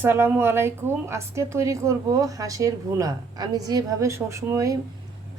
আসসালামু আলাইকুম। আজকে তৈরি করব হাঁসের ভুনা। আমি যেভাবে সবসময়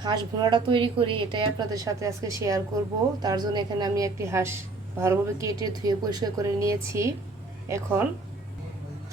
হাঁস ভুনাটা তৈরি করি এটাই আপনাদের সাথে আজকে শেয়ার করব। তার জন্য এখানে আমি একটি হাঁস ভালোভাবে কেটে ধুয়ে পরিষ্কার করে নিয়েছি। এখন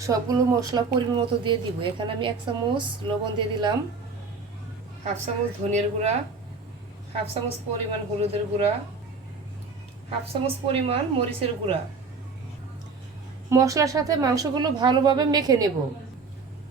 সবগুলো মশলা পরিমাণ মতো দিয়ে দিব। এখানে আমি 1 চামচ লবণ দিয়ে দিলাম, 1/2 চামচ ধনিয়ার গুঁড়া, 1/2 চামচ পরিমাণ হলুদের গুঁড়া, 1/2 চামচ পরিমাণ মরিচের গুঁড়া। মশলার সাথে মাংসগুলো ভালোভাবে মেখে নেব।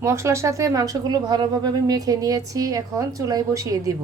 মশলার সাথে মাংসগুলো ভালোভাবে আমি মেখে নিয়েছি। এখন চুলায় বসিয়ে দিব।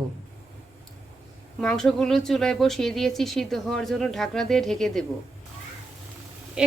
মাংসগুলো চুলায় বসিয়ে দিয়েছি সিদ্ধ হওয়ার জন্য। ঢাকনা দিয়ে ঢেকে দেব।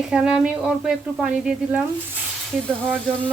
এখানে আমি অল্প একটু পানি দিয়ে দিলাম সিদ্ধ হওয়ার জন্য।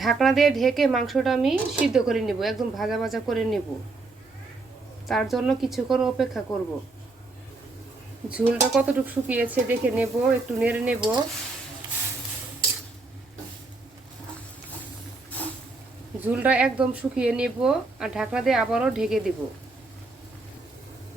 ঢাকনা দিয়ে ঢেকে মাংসটা আমি সিদ্ধ করে নেব, একদম ভাজা ভাজা করে নেব। তার জন্য কিছুক্ষণ অপেক্ষা করব। ঝোলটা কতটুকু শুকিয়েছে দেখে নেব, একটু নেড়ে নেব। ঝোলটা একদম শুকিয়ে নেব আর ঢাকনা দিয়ে আবারও ঢেকে দেব।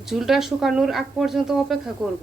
ঝোলটা শুকানোর আগ পর্যন্ত অপেক্ষা করব।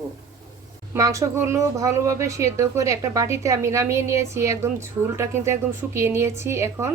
মাংসগুলো ভালোভাবে সেদ্ধ করে একটা বাটিতে আমি নামিয়ে নিয়েছি। একদম ঝোলটা কিন্তু একদম শুকিয়ে নিয়েছি। এখন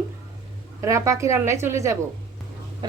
পাখি রান্নায় চলে যাব।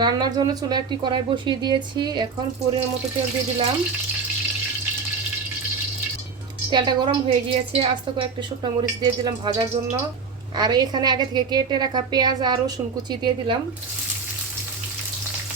রান্নার জন্য চুলায় একটি কড়াই বসিয়ে দিয়েছি। এখন পরিমাণ মতো তেল দিয়ে দিলাম। তেলটা গরম হয়ে গিয়েছে। আস্তে কয়েকটা শুকনো মরিচ দিয়ে দিলাম ভাজার জন্য। আর এখানে আগে থেকে কেটে রাখা পেঁয়াজ আর রসুন কুচি দিয়ে দিলাম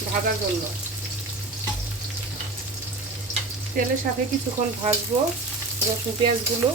ভাজার জন্য। তেলের সাথে কিছুক্ষণ ভাজবো রসুন পেঁয়াজগুলো।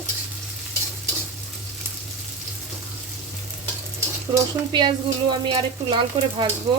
রসুন পেঁয়াজগুলো আমি আর একটু লাল করে ভাজবো।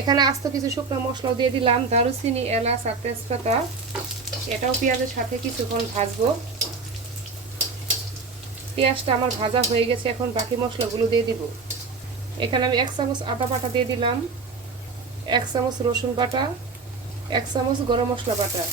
এখানে আস্ত কিছু শুকনো মশলা দিয়ে দিলাম, দারুচিনি, এলাচ আর তেজপাতা। এটাও পেঁয়াজের সাথে কিছুক্ষণ ভাজবো। পেঁয়াজটা আমার ভাজা হয়ে গেছে। এখন বাকি মশলাগুলো দিয়ে দিব। এখানে আমি 1 চামচ আদা বাটা দিয়ে দিলাম, 1 চামচ রসুন বাটা, 1 চামচ গরম মশলা বাটা।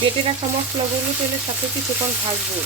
বেটে রাখা মশলাগুলো তেলের সাথে কিছুক্ষণ ভাজবো।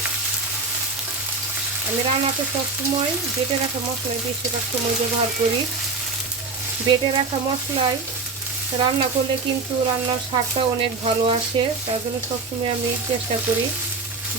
আমি রান্নাতে সবসময় বেটে রাখা মশলাই বেশিরভাগ সময় ব্যবহার করি। বেটে রাখা মশলায় রান্না করলে কিন্তু রান্নার স্বাদটা অনেক ভালো আসে। তার জন্য সবসময় আমি চেষ্টা করি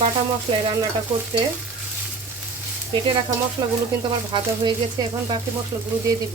বাটা মশলায় রান্নাটা করতে। বেটে রাখা মশলাগুলো কিন্তু আমার ভাজা হয়ে গেছে। এখন বাকি মশলাগুলো দিয়ে দিব।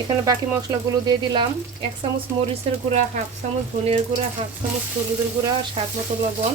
এখানে বাকি মশলাগুলো দিয়ে দিলাম 1 চামচ মরিচের গুঁড়া, 1/2 চামচ ধনিয়ার গুঁড়া, 1/2 চামচ হলুদের গুঁড়া, স্বাদ মতো লবণ।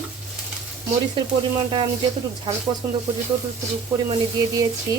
মরিচের পরিমাণটা আমি যতটুকু ঝাল পছন্দ করি ততটুকু পরিমাণে দিয়ে দিয়েছি।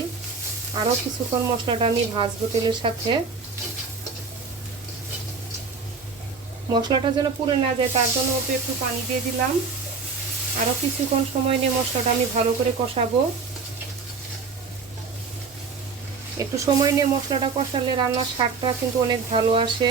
আরও কিছুক্ষণ মশলাটা আমি ভাজবো তেলের সাথে। মশলাটা যেন পুড়ে না যায় তার জন্য একটু পানি দিয়ে দিলাম। আরও কিছুক্ষণ সময় নিয়ে মশলাটা আমি ভালো করে কষাবো। একটু সময় নিয়ে মশলাটা কষালে রান্নার স্বাদটা কিন্তু অনেক ভালো আসে।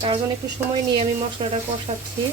তার জন্য একটু সময় নিয়ে আমি মশলাটা কষাচ্ছি।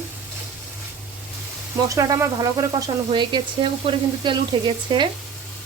মশলাটা আমার ভালো করে কষানো হয়ে গেছে। উপরে কিন্তু তেল উঠে গেছে।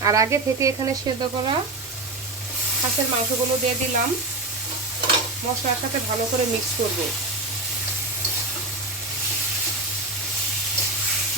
আর আগে থেকে এখানে সেদ্ধ করা হাঁসের মাংসগুলো দিয়ে দিলাম। মশলার সাথে ভালো করে মিক্স করব।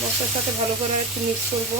মশলার সাথে ভালো করে একটু মিক্স করব।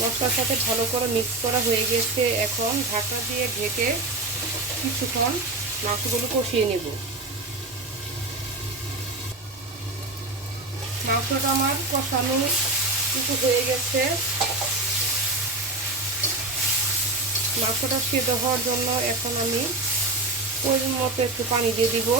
মশলার সাথে ভালো করে মিক্স করা হয়ে গেছে। এখন ঢাকনা দিয়ে ঢেকে কিছুক্ষণ মাংসগুলো কষিয়ে নেব। মাংসটা আমার কষানো কিছু হয়ে গেছে। মাংসটা সেদ্ধ হওয়ার জন্য এখন আমি পরিমাণ মতো একটু পানি দিয়ে দিব।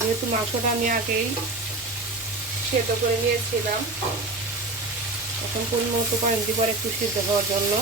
যেহেতু মাংসটা আমি আগেই সেদ্ধ করে নিয়েছিলাম, এখন পরিমাণ মতো পানি দিব আর একটু সিদ্ধ হওয়ার জন্য।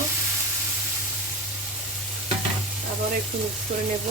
আবার একটু মিক্স করে নেব।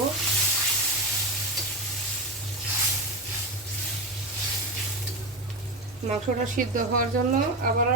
মাংসটা সিদ্ধ হওয়ার জন্য আবার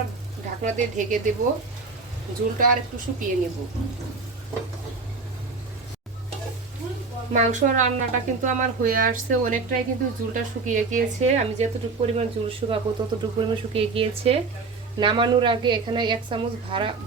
ঢাকনা দিয়ে ঢেকে দেব। ঝোলটা আর একটু শুকিয়ে নেব। মাংস রান্নাটা কিন্তু আমার হয়ে আসছে অনেকটাই, কিন্তু ঝোলটা শুকিয়ে গিয়েছে। আমি যতটুকু পরিমাণ ঝোল শুকাবো ততটুকু পরিমাণ শুকিয়ে গিয়েছে। নামানোর আগে এখানে 1 চামচ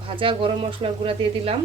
ভাজা গরম মশলার গুঁড়া দিয়ে দিলাম।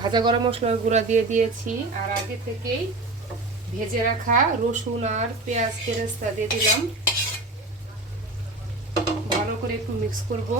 ভাজা গরম মশলার গুঁড়া দিয়ে দিয়েছি। আর আগে থেকেই ভেজে রাখা রসুন আর পেঁয়াজ বেরেস্তা দিয়ে দিলাম। ভালো করে একটু মিক্স করব।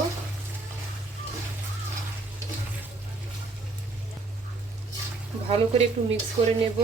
ভালো করে একটু মিক্স করে নেব।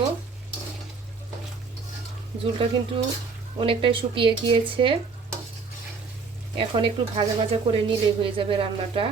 ঝোলটা কিন্তু অনেকটাই শুকিয়ে গিয়েছে। এখন একটু ভাজা ভাজা করে নিলে হয়ে যাবে রান্নাটা।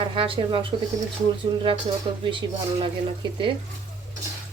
আর হাঁসের মাংসতে কিন্তু ঝোল ঝোল রাখলে অত বেশি ভালো লাগে না খেতে,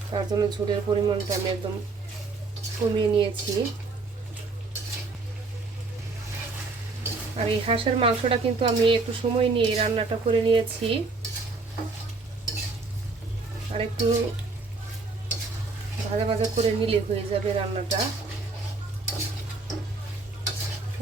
তার জন্য ঝোলের পরিমাণটা আমি একদম কমিয়ে নিয়েছি। আর এই হাঁসের মাংসটা কিন্তু আমি একটু সময় নিয়ে রান্নাটা করে নিয়েছি। আর একটু ভাজা ভাজা করে নিলে হয়ে যাবে রান্নাটা।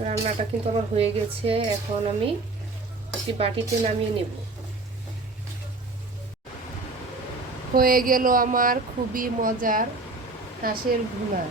রান্নাটা কিন্তু আমার হয়ে গেছে। এখন আমি একটি বাটিতে নামিয়ে নেব। হয়ে গেল আমার খুবই মজার হাঁসের ভুনা।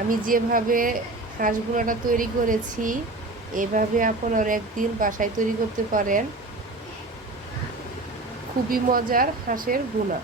আমি যেভাবে হাঁস ভুনাটা তৈরি করেছি, এভাবে আপনারা একদিন বাসায় তৈরি করতে পারেন। খুবই মজার হাঁসের ভুনা।